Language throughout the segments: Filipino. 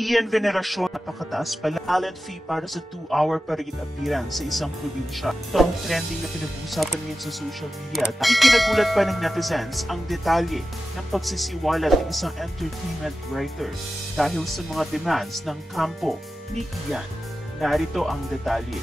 Ian Veneracion, napakataas pala talent fee para sa 2-hour parade appearance sa isang probinsya. Ito ang trending na pinag-uusapan ngayon sa social media at ikinagulat pa ng netizens ang detalye ng pagsisiwalat ng isang entertainment writer dahil sa mga demands ng kampo ni Ian. Narito ang detalye.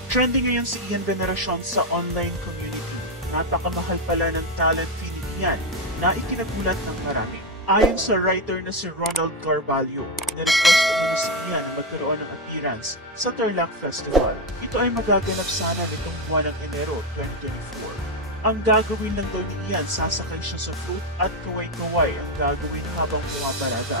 Trending ngayon si Ian Veneracion sa online community. Napakamahal pala ng talent fee ni Ian na ikinagulat ng marami. Ayon sa writer na si Ronald Carvalho, nirequest umano si Ian na magkaroon ng appearance sa Tarlac Festival. Ito ay magaganap sana nitong buwan ng Enero 2024. Ang gagawin lang daw ni Ian, sasakay siya sa float at kaway-kaway ang gagawin habang bumabarada.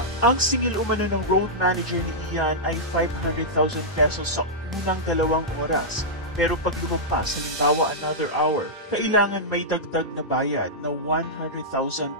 Ang singil umano ng road manager ni Ian ay 500,000 pesos sa unang 2 oras. Pero pag lumagpas, halimbawa another hour, kailangan may dagdag na bayad na 100,000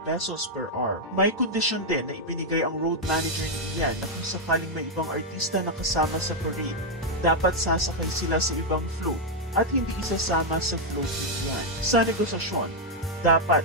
pesos per hour. May kondisyon din na ibinigay ang road manager ni Ian na kung sakaling may ibang artista na kasama sa parade, dapat sasakay sila sa ibang float at hindi isasama sa float ni Ian. Sa negosasyon, dapat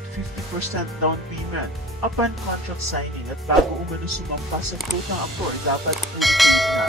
50% down payment upon contract signing at bago umano sumampa sa float ng aktor, dapat fully paid na.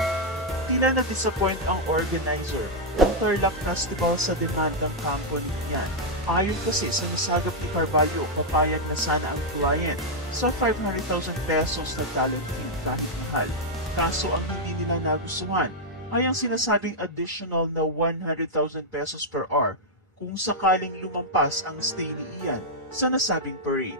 Tila na-disappoint ang organizer ng Tarlac Festival sa demand ng kampo ni Ian. Ayon kasi sa nasagap ni Carvalho, papayag na sana ang client sa 500,000 pesos na talent fee kahit mahal. Kaso ang hindi nila nagustuhan ay ang sinasabing additional na 100,000 pesos per hour kung sakaling lumampas ang stay ni Ian sa nasabing parade.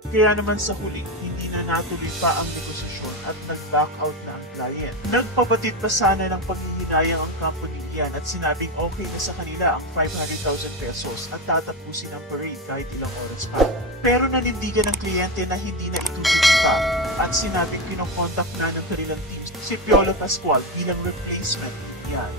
Kaya naman sa huli, hindi na natuloy pa ang negosasyon at nag-back out na ang client. Nagpabatid pa sana ng panghihinayang ang kampo ni Ian at sinabing okay na sa kanila ang 500,000 pesos at tatapusin ang parade kahit ilang oras pa. Pero nanindigan ng kliyente na hindi na itutuloy pa at sinabing kinokontak na ng kanilang team si Piolo Pascual bilang replacement ni Ian.